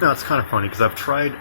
No, it's kind of funny because I've tried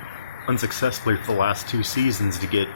unsuccessfully for the last 2 seasons to get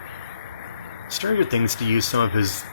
Stranger Things to use some of his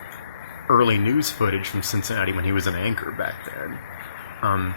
early news footage from Cincinnati when he was an anchor back then.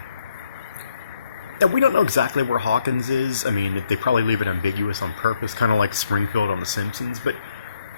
And we don't know exactly where Hawkins is. I mean, they probably leave it ambiguous on purpose, kind of like Springfield on The Simpsons, but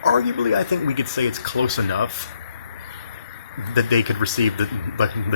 arguably I think we could say it's close enough that they could receive the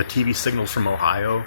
TV signals from Ohio.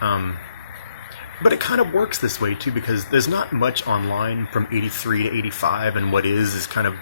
But it kind of works this way too, because there's not much online from 83 to 85, and what is kind of,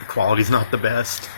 the quality's not the best.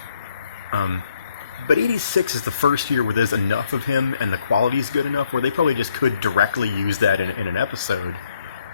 But 86 is the first year where there's enough of him and the quality's good enough where they probably just could directly use that in an episode.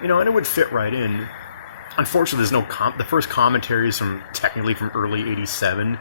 You know, and it would fit right in. Unfortunately, there's no the first commentaries technically from early 87,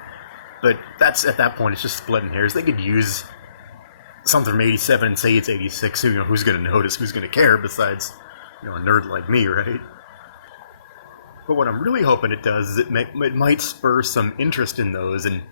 but that's, at that point, it's just splitting hairs. They could use something from 87 and say it's 86, so, you know, who's going to notice, who's going to care besides, you know, a nerd like me, right? But what I'm really hoping it does is it might spur some interest in those, and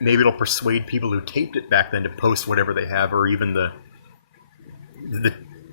maybe it'll persuade people who taped it back then to post whatever they have, or even the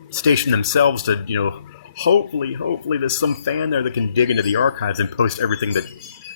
station themselves to, you know, hopefully there's some fan there that can dig into the archives and post everything that,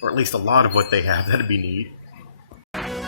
or at least a lot of what they have. That'd be neat.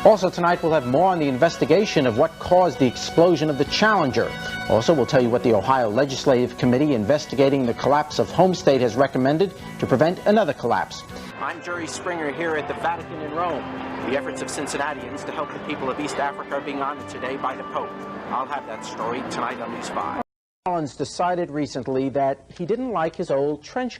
Also tonight, we'll have more on the investigation of what caused the explosion of the Challenger. Also, we'll tell you what the Ohio Legislative Committee investigating the collapse of Homestate has recommended to prevent another collapse. I'm Jerry Springer here at the Vatican in Rome. The efforts of Cincinnatians to help the people of East Africa are being honored today by the Pope. I'll have that story tonight on News 5. Collins decided recently that he didn't like his old trench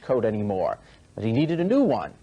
coat anymore, that he needed a new one.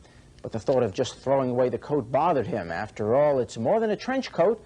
But the thought of just throwing away the coat bothered him. After all, it's more than a trench coat.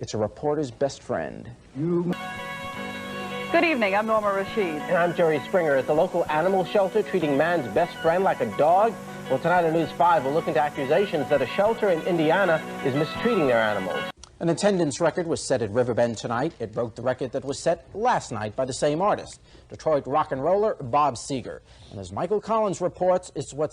It's a reporter's best friend. Good evening. I'm Norma Rashid. And I'm Jerry Springer. At the local animal shelter treating man's best friend like a dog? Well, tonight on News 5, we'll look into accusations that a shelter in Indiana is mistreating their animals. An attendance record was set at Riverbend tonight. It broke the record that was set last night by the same artist, Detroit rock and roller Bob Seger. And as Michael Collins reports, it's what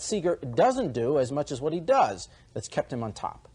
Seger doesn't do as much as what he does that's kept him on top.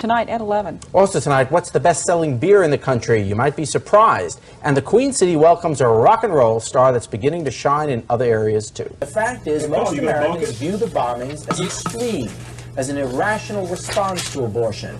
Tonight at 11. Also tonight, what's the best-selling beer in the country? You might be surprised. And the Queen City welcomes a rock and roll star that's beginning to shine in other areas, too. The fact is, most Americans view the bombings as extreme, as an irrational response to abortion.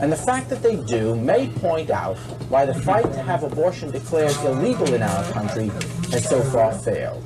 And the fact that they do may point out why the fight to have abortion declared illegal in our country has so far failed.